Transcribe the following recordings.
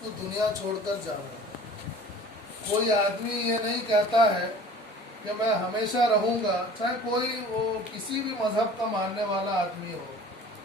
تو دنیا چھوڑ کر جانا ہے۔ کوئی آدمی یہ نہیں کہتا ہے کہ میں ہمیشہ رہوں گا، چاہے کوئی وہ کسی بھی مذہب کا ماننے والا آدمی ہو،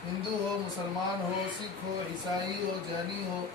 ہندو ہو، مسلمان ہو، سکھ ہو، عیسائی ہو، جینی ہو،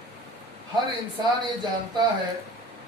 ہر انسان یہ جانتا ہے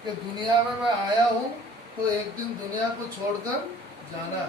کہ دنیا میں آیا ہوں تو ایک دن دنیا کو چھوڑ کر جانا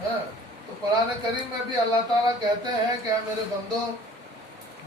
ہے۔ تو قرآن کریم میں بھی اللہ تعالیٰ کہتے ہیں کہ اے میرے بندو،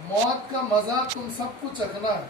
موت کا مزہ تم سب کو چکھنا ہے۔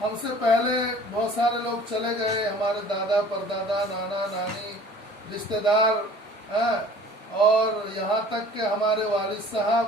ہم سے پہلے بہت سارے لوگ چلے گئے، ہمارے دادا پردادا، نانا نانی، رشتہ دار، اور یہاں تک کہ ہمارے والد صاحب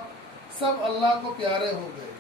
سب اللہ کو پیارے ہو گئے۔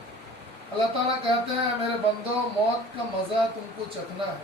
اللہ تعالیٰ کہتے ہیں میرے بندو، موت کا مزہ تم کو چکھنا ہے،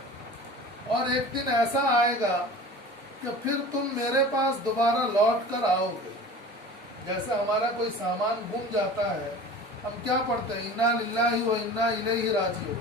اور ایک دن ایسا آئے گا کہ پھر تم میرے پاس دوبارہ لوٹ کر آؤ گے۔ جیسے ہمارا کوئی سامان گم جاتا ہے، ہم کیا پڑھتے ہیں؟ انا للہ و انا الیہ راجعون۔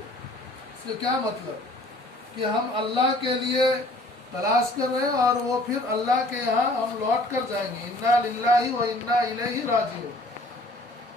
اس سے کیا مطلب کہ ہم اللہ کے لیے تلاش کر رہے ہیں اور وہ پھر اللہ کے یہاں ہم لوٹ کر جائیں گے۔ انا للہ و انا الیہ راجعون۔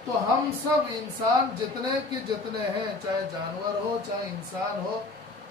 تو ہم سب انسان جتنے کے جتنے ہیں، چاہے جانور ہو چاہے انسان ہو،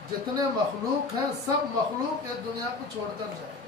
جتنے مخلوق ہیں، سب مخلوق اس دنیا کو چھوڑ کر جائیں گے۔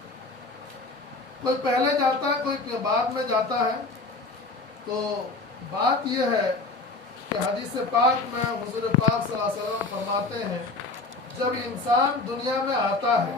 کوئی پہلے جاتا ہے، کوئی بعد میں جاتا ہے۔ تو بات یہ ہے کہ حدیث پاک میں حضور پاک صلی اللہ علیہ وسلم فرماتے ہیں جب انسان دنیا میں آتا ہے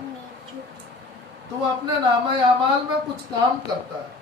تو وہ اپنے نامہ اعمال میں کچھ کام کرتا ہے،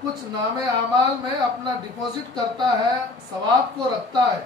کچھ نامہ اعمال میں اپنا ڈپوزٹ کرتا ہے، ثواب کو رکھتا ہے۔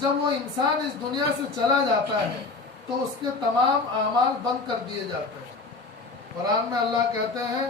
جب وہ انسان اس دنیا سے چلا جاتا ہے تو اس کے تمام اعمال بند کر دیے جاتے ہیں۔ قرآن میں اللہ کہتے ہیں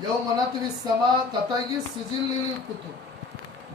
یوم نطوی السماء کطی السجل للکتب۔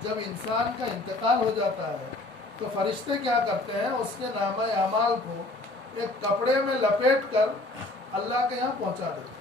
جب انسان کا انتقال ہو جاتا ہے تو فرشتے کیا کرتے ہیں؟ اس کے نامہ اعمال کو ایک کپڑے میں لپیٹ کر اللہ کے یہاں پہنچا دیتے ہیں۔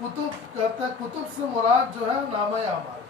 کتب کہتے ہیں، کتب سے مراد جو ہے نامہ اعمال،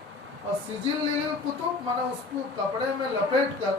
اور سجل للکتب مانا اس کو کپڑے میں لپیٹ کر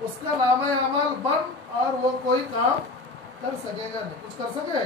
اس کا نامہ اعمال بند، اور وہ کوئی کام کر سکے گا نہیں۔ کچھ کر سکے گا؟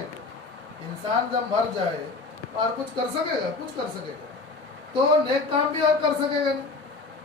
انسان جب مر جائے اور کچھ کر سکے گا؟ کچھ کر سکے گا تو نیک کام بھی اور کر سکے گا نہیں۔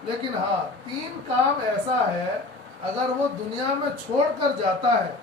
لیکن ہاں، 3 کام ایسا ہے اگر وہ دنیا میں چھوڑ کر جاتا ہے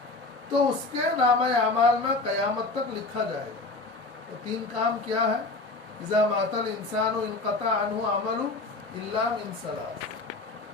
تو اس کے نامہ اعمال میں قیامت تک لکھا جائے گا۔ تو 3 کام کیا ہے؟ اذا مات الانسان انقطع عنہ عمل الا من ثلاث۔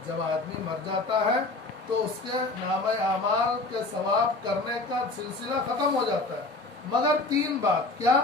جب آدمی مر جاتا ہے تو اس کے نامہ اعمال کے ثواب کرنے کا سلسلہ ختم ہو جاتا ہے، مگر 3 بات کیا؟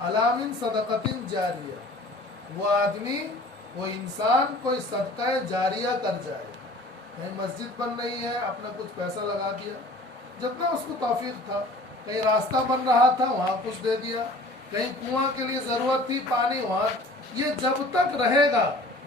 الا من صدقۃ جاریہ، وہ آدمی، وہ انسان کوئی صدقہ جاریہ کر جائے۔ کہیں مسجد بن رہی ہے، اپنا کچھ پیسہ لگا دیا جتنا اس کو توفیق تھا، کہیں راستہ بن رہا تھا وہاں کچھ دے دیا، کہیں کنواں کے لیے ضرورت تھی پانی وہاں، یہ جب تک رہے گا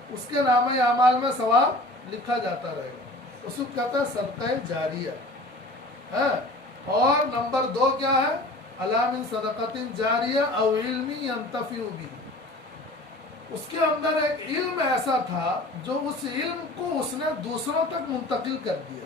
اس کے نامہ اعمال میں ثواب لکھا جاتا رہے گا۔ اس کو کہتا ہے صدقہ جاریہ۔ اور نمبر 2 کیا ہے؟ الا من صدقۃ جاریہ او علم ینتفع بہ۔ اس کے اندر ایک علم ایسا تھا جو اس علم کو اس نے دوسروں تک منتقل کر دیا۔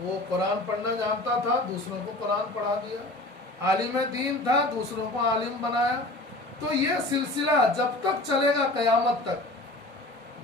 وہ قرآن پڑھنا جانتا تھا، دوسروں کو قرآن پڑھا دیا۔ عالم دین تھا، دوسروں کو عالم بنایا۔ تو یہ سلسلہ جب تک چلے گا قیامت تک۔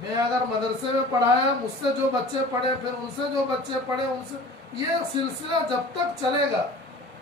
میں اگر مدرسے میں پڑھایا، مجھ سے جو بچے پڑھے، پھر ان سے جو بچے پڑھے، ان سے، یہ سلسلہ جب تک چلے گا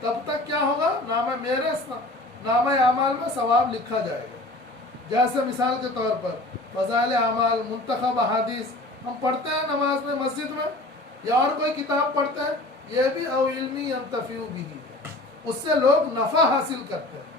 تب تک کیا ہوگا؟ میرے نامہ اعمال میں ثواب لکھا جائے گا۔ جیسے مثال کے طور پر فضائل اعمال، منتخب احادیث ہم پڑھتے ہیں نماز میں، مسجد میں، یا اور کوئی کتاب پڑھتے ہیں، یہ بھی او علمی ینتفع بہ ہے، اس سے لوگ نفع حاصل کرتے ہیں۔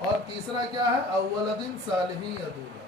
اور تیسرا کیا ہے؟ اولد صالح یدعو لہ۔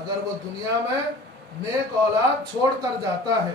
اگر وہ دنیا میں نیک اولاد چھوڑ کر جاتا ہے،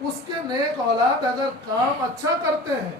اس کے نیک اولاد اگر کام اچھا کرتے ہیں،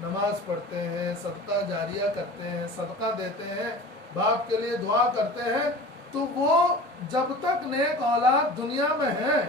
نماز پڑھتے ہیں، صدقہ جاریہ کرتے ہیں، صدقہ دیتے ہیں، باپ کے لیے دعا کرتے ہیں، تو وہ جب تک نیک اولاد دنیا میں ہیں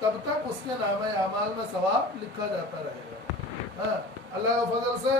تب تک اس کے نامہ اعمال میں ثواب لکھا جاتا رہے گا۔ اللہ کے فضل سے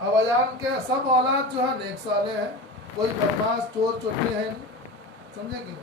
ابا جان کے سب اولاد جو ہے نیک صالح ہیں، کوئی بدماش چور چوٹی ہے نہیں، سمجھے کہ؟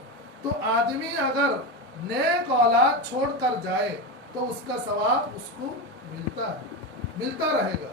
تو آدمی اگر نیک اولاد چھوڑ کر جائے تو اس کا ثواب اس کو ملتا ہے، ملتا رہے گا۔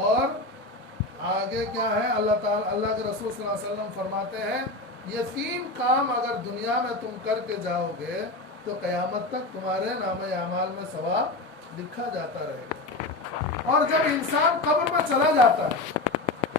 اور آگے کیا ہے؟ اللہ تعالیٰ، اللہ کے رسول صلی اللہ علیہ وسلم فرماتے ہیں یہ 3 کام اگر دنیا میں تم کر کے جاؤ گے تو قیامت تک تمہارے نام اعمال میں ثواب لکھا جاتا رہے گا۔ اور جب انسان قبر میں چلا جاتا ہے،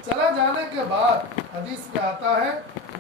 چلا جانے کے بعد حدیث میں آتا ہے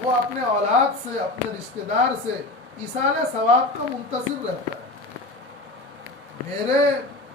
وہ اپنے اولاد سے، اپنے رشتہ دار سے ایصال ثواب کا منتظر رہتا ہے۔ میرے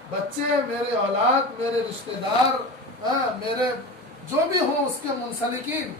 بچے، میرے اولاد، میرے رشتہ دار، میرے جو بھی ہوں اس کے منسلکین،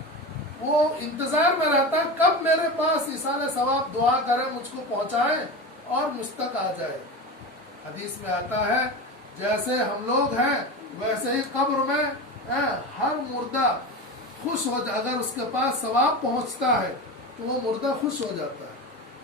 وہ انتظار میں رہتا ہے کب میرے پاس ایصال ثواب دعا کرے، مجھ کو پہنچائے اور مجھ تک آ جائے۔ حدیث میں آتا ہے جیسے ہم لوگ ہیں ویسے ہی قبر میں ہر مردہ خوش ہو جائے، اگر اس کے پاس ثواب پہنچتا ہے تو وہ مردہ خوش ہو جاتا ہے،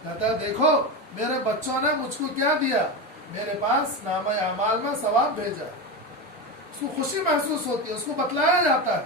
کہتا ہے دیکھو میرے بچوں نے مجھ کو کیا دیا، میرے پاس نامہ اعمال میں ثواب بھیجا۔ اس کو خوشی محسوس ہوتی ہے، اس کو بتلایا جاتا ہے۔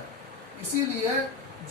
اسی لیے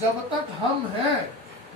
جب تک ہم ہیں،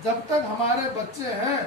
جب تک ہمارے بچے ہیں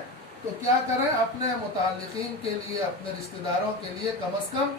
تو کیا کریں، اپنے متعلقین کے لیے، اپنے رشتہ داروں کے لیے کم از کم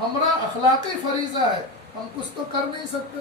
ہمارا اخلاقی فریضہ ہے، ہم کچھ تو کر نہیں سکتے۔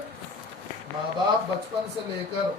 ماں باپ بچپن سے لے کر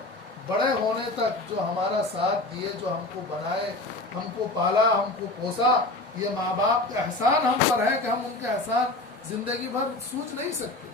بڑے ہونے تک جو ہمارا ساتھ دیے، جو ہم کو بنائے، ہم کو پالا، ہم کو پوسا، یہ ماں باپ کا احسان ہم پر ہے کہ ہم ان کے احسان زندگی بھر سوچ نہیں سکتے۔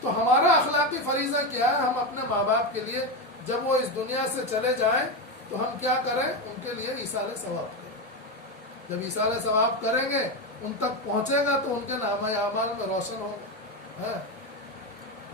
تو ہمارا اخلاقی فریضہ کیا ہے، ہم اپنے ماں باپ کے لیے جب وہ اس دنیا سے چلے جائیں تو ہم کیا کریں، ان کے لیے ایصال ثواب کریں۔ جب ایصال ثواب کریں گے، ان تک پہنچے گا تو ان کے نامہ اعمال میں روشن ہوگا۔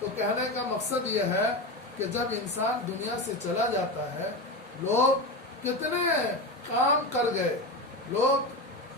تو کہنے کا مقصد یہ ہے کہ جب انسان دنیا سے چلا جاتا ہے، لوگ کتنے کام کر گئے، لوگ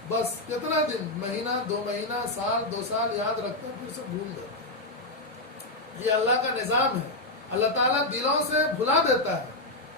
بس کتنا دن، مہینہ، 2 مہینہ، سال، 2 سال یاد رکھتے ہیں، پھر سے بھول جاتے ہیں۔ یہ اللہ کا نظام ہے، اللہ تعالیٰ دلوں سے بھلا دیتا ہے،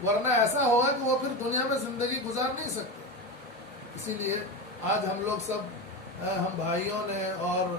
ورنہ ایسا ہوگا کہ وہ پھر دنیا میں زندگی گزار نہیں سکتے۔ اسی لیے آج ہم لوگ سب، ہم بھائیوں نے اور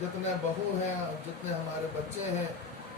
جتنے بہو ہیں، جتنے ہمارے بچے ہیں،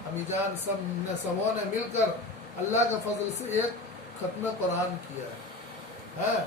امی جان، سبوں نے مل کر اللہ کے فضل سے ایک ختم قرآن کیا ہے،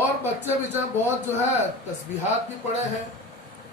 اور بچے بھی بہت جو ہے تسبیحات بھی پڑھے ہیں۔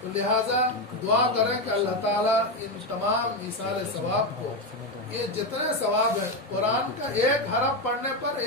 تو لہٰذا دعا کریں کہ اللہ تعالیٰ ان تمام ایصال ثواب کو، یہ جتنے ثواب ہیں، قرآن کا ایک حرف پڑھنے پر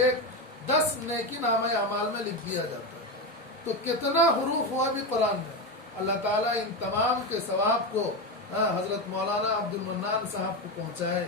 10 نیکی نامہ اعمال میں لکھ دیا جاتا ہے، تو کتنا حروف ہوا بھی قرآن میں۔ اللہ تعالیٰ ان تمام کے ثواب کو حضرت مولانا عبد المنان صاحب کو پہنچائے،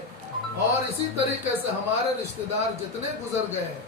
اور اسی طریقے سے ہمارے رشتہ دار جتنے گزر گئے ہیں،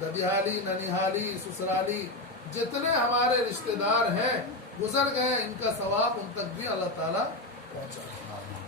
ددیالی، ننیحالی، سسرالی، جتنے ہمارے رشتہ دار ہیں گزر گئے، ان کا ثواب ان تک بھی اللہ تعالیٰ پہنچائے۔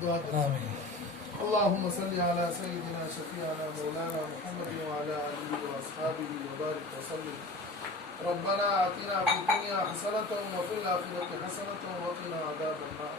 دعا کریں۔ اللهم صل على سيدنا شفيعنا مولانا محمد وعلى آله وأصحابه وبارك وسلم۔ ربنا آتنا في الدنيا حسنة وفي الآخرة حسنة وقنا عذاب النار۔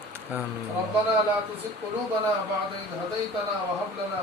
ربنا لا تزغ قلوبنا بعد إذ هديتنا وهب لنا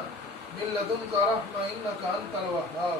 من لدنك رحمة إنك أنت الوهاب۔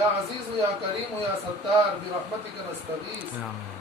يا عزيز يا كريم يا ستار برحمتك نستغيث۔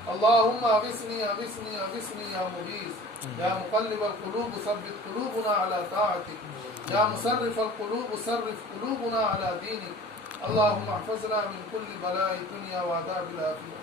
اللهم أغثني أغثني أغثني يا مغيث۔ يا مقلب القلوب ثبت قلوبنا على طاعتك۔ يا مصرف القلوب صرف قلوبنا على دينك۔ اللهم احفظنا من كل بلاء الدنيا وعذاب الآخرة۔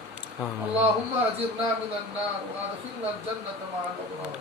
اللهم أجرنا من النار وأدخلنا الجنة مع الأبرار۔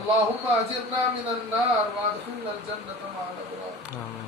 اللهم أجرنا من النار وأدخلنا الجنة مع الأبرار۔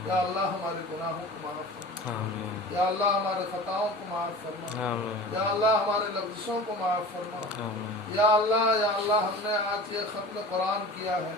یا اللہ ہمارے گناہوں کو معاف فرما، یا اللہ ہمارے خطاؤں کو معاف فرما، یا اللہ ہمارے لغزشوں کو معاف فرما، یا اللہ ہم نے آج یہ ختم قرآن کیا ہے،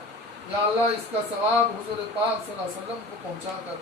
یا اللہ اس کا ثواب حضور پاک صلی اللہ علیہ وسلم کو پہنچا کر،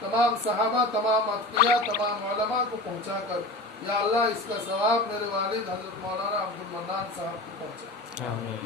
تمام صحابہ، تمام اتقیاء، تمام علماء کو پہنچا کر، یا اللہ اس کا ثواب میرے والد حضرت مولانا عبد المنان صاحب کو پہنچا۔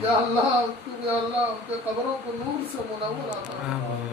یا اللہ ان کے قبروں کو نور سے منور عطا فرما۔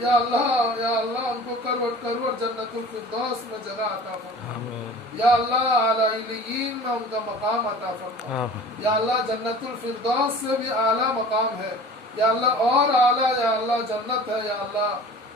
یا اللہ ان کو کروٹ کروٹ جنت الفردوس میں جگہ عطا فرما۔ یا اللہ اعلیٰ علیین میں ان کا مقام عطا فرما۔ یا اللہ جنت الفردوس سے بھی اعلیٰ مقام ہے، یا اللہ اور اعلیٰ، یا اللہ جنت ہے،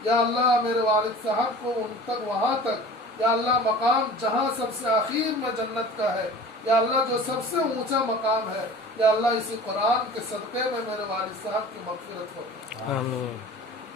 یا اللہ میرے والد صاحب کو ان تک، وہاں تک، یا اللہ مقام جہاں سب سے آخر میں جنت کا ہے، یا اللہ جو سب سے اونچا مقام ہے، یا اللہ اسی قرآن کے صدقے میں میرے والد صاحب کی مغفرت فرما۔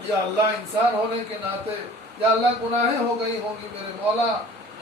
یا اللہ انسان ہونے کے ناطے، یا اللہ گناہیں ہو گئی ہوں گی میرے مولا،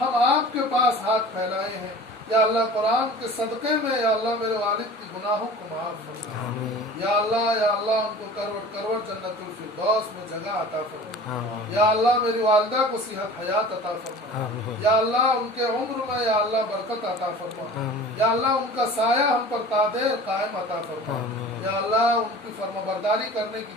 ہم آپ کے پاس ہاتھ پھیلائے ہیں، یا اللہ قرآن کے صدقے میں یا اللہ میرے والد کی گناہوں کو معاف فرما، یا اللہ ان کو کروٹ کروٹ جنت الفردوس میں جگہ عطا فرما، یا اللہ میری والدہ کو صحت حیات عطا فرما، یا اللہ ان کے عمر میں یا اللہ برکت عطا فرما، یا اللہ ان کا سایہ ہم پر تادیر قائم عطا فرما، یا اللہ ان کی فرمانبرداری کرنے کی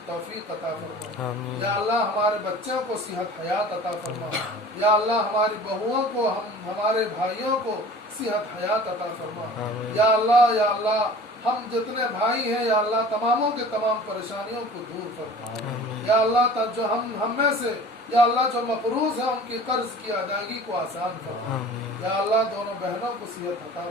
توفیق عطا فرما، یا اللہ ہمارے بچوں کو صحت حیات عطا فرما، یا اللہ ہماری بہوؤں کو ہمارے بھائیوں کو صحت حیات عطا فرما، یا اللہ ہم جتنے بھائی ہیں یا اللہ تماموں کے تمام پریشانیوں کو دور فرما، یا اللہ جو ہم میں سے یا اللہ جو مقروض ہیں ان کی قرض کی ادائیگی کو آسان فرما، یا اللہ دونوں بہنوں کو صحت عطا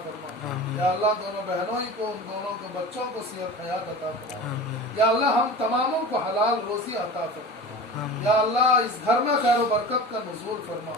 فرما، یا اللہ دونوں بہنوں ہی کو ان دونوں کے بچوں کو صحت حیات عطا فرما، یا اللہ ہم تماموں کو حلال روزی عطا فرما، یا اللہ اس گھر میں خیر و برکت کا نزول فرما،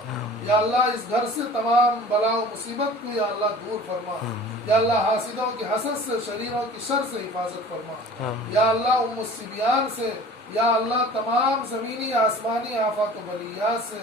یا اللہ اس گھر سے تمام بلا و مصیبت کو یا اللہ دور فرما، یا اللہ حاسدوں کی حسد سے شریروں کی شر سے حفاظت فرما، یا اللہ ام الصبیان سے یا اللہ تمام زمینی آسمانی آفات و بلیات سے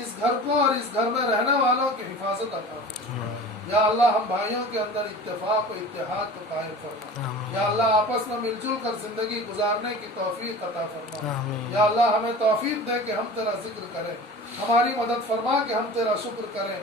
اس گھر کو اور اس گھر میں رہنے والوں کی حفاظت عطا فرما، یا اللہ ہم بھائیوں کے اندر اتفاق و اتحاد کو قائم فرما، یا اللہ آپس میں مل جل کر زندگی گزارنے کی توفیق عطا فرما، یا اللہ ہمیں توفیق دے کہ ہم تیرا ذکر کریں، ہماری مدد فرما کہ ہم تیرا شکر کریں،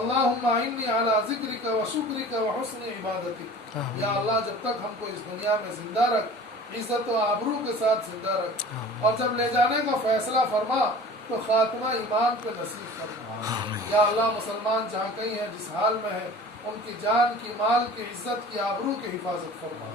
اللہم اعنی علی ذکرک و شکرک و حسن عبادتک، یا اللہ جب تک ہم کو اس دنیا میں زندہ رکھ، عزت و آبرو کے ساتھ زندہ رکھ، اور جب لے جانے کا فیصلہ فرما تو خاتمہ ایمان پہ نصیب فرما، یا اللہ مسلمان جہاں کہیں ہیں جس حال میں ہے ان کی جان کی مال کی عزت کی آبرو کی حفاظت فرما،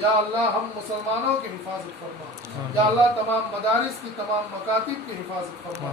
یا اللہ ہم مسلمانوں کی حفاظت فرما، یا اللہ تمام مدارس کی تمام مکاتب کی حفاظت فرما،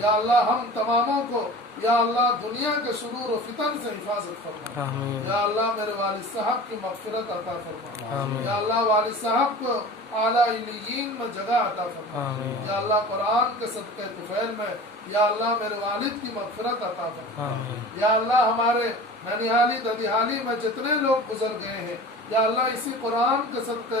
یا اللہ ہم تماموں کو یا اللہ دنیا کے شرور و فتن سے حفاظت فرما، یا اللہ میرے والد صاحب کی مغفرت عطا فرما، یا اللہ والد صاحب کو اعلیٰ علیین میں جگہ عطا فرما، یا اللہ قرآن کے صدقے طفیل میں یا اللہ میرے والد کی مغفرت عطا فرما، یا اللہ ہمارے ننیالی ددیالی میں جتنے لوگ گزر گئے ہیں یا اللہ اسی قرآن کے صدقے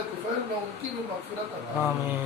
طفیل میں ان کی بھی مغفرت عطا فرما،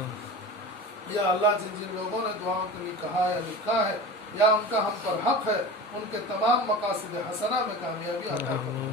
یا اللہ جن جن لوگوں نے دعاؤں کے لیے کہا ہے لکھا ہے یا ان کا ہم پر حق ہے ان کے تمام مقاصد حسنہ میں کامیابی عطا فرما،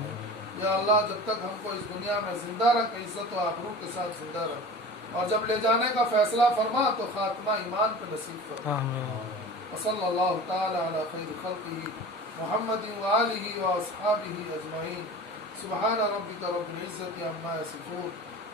یا اللہ جب تک ہم کو اس دنیا میں زندہ رکھ عزت و آبرو کے ساتھ زندہ رکھ، اور جب لے جانے کا فیصلہ فرما تو خاتمہ ایمان پہ نصیب فرما، وصلی اللہ تعالی علی خیر خلقہ محمد وآلہ واصحابہ اجمعین، سبحان ربک رب العزت عما یصفون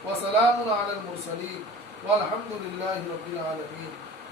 وسلام علی المرسلین والحمد للہ رب العالمین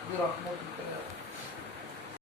برحمتک یا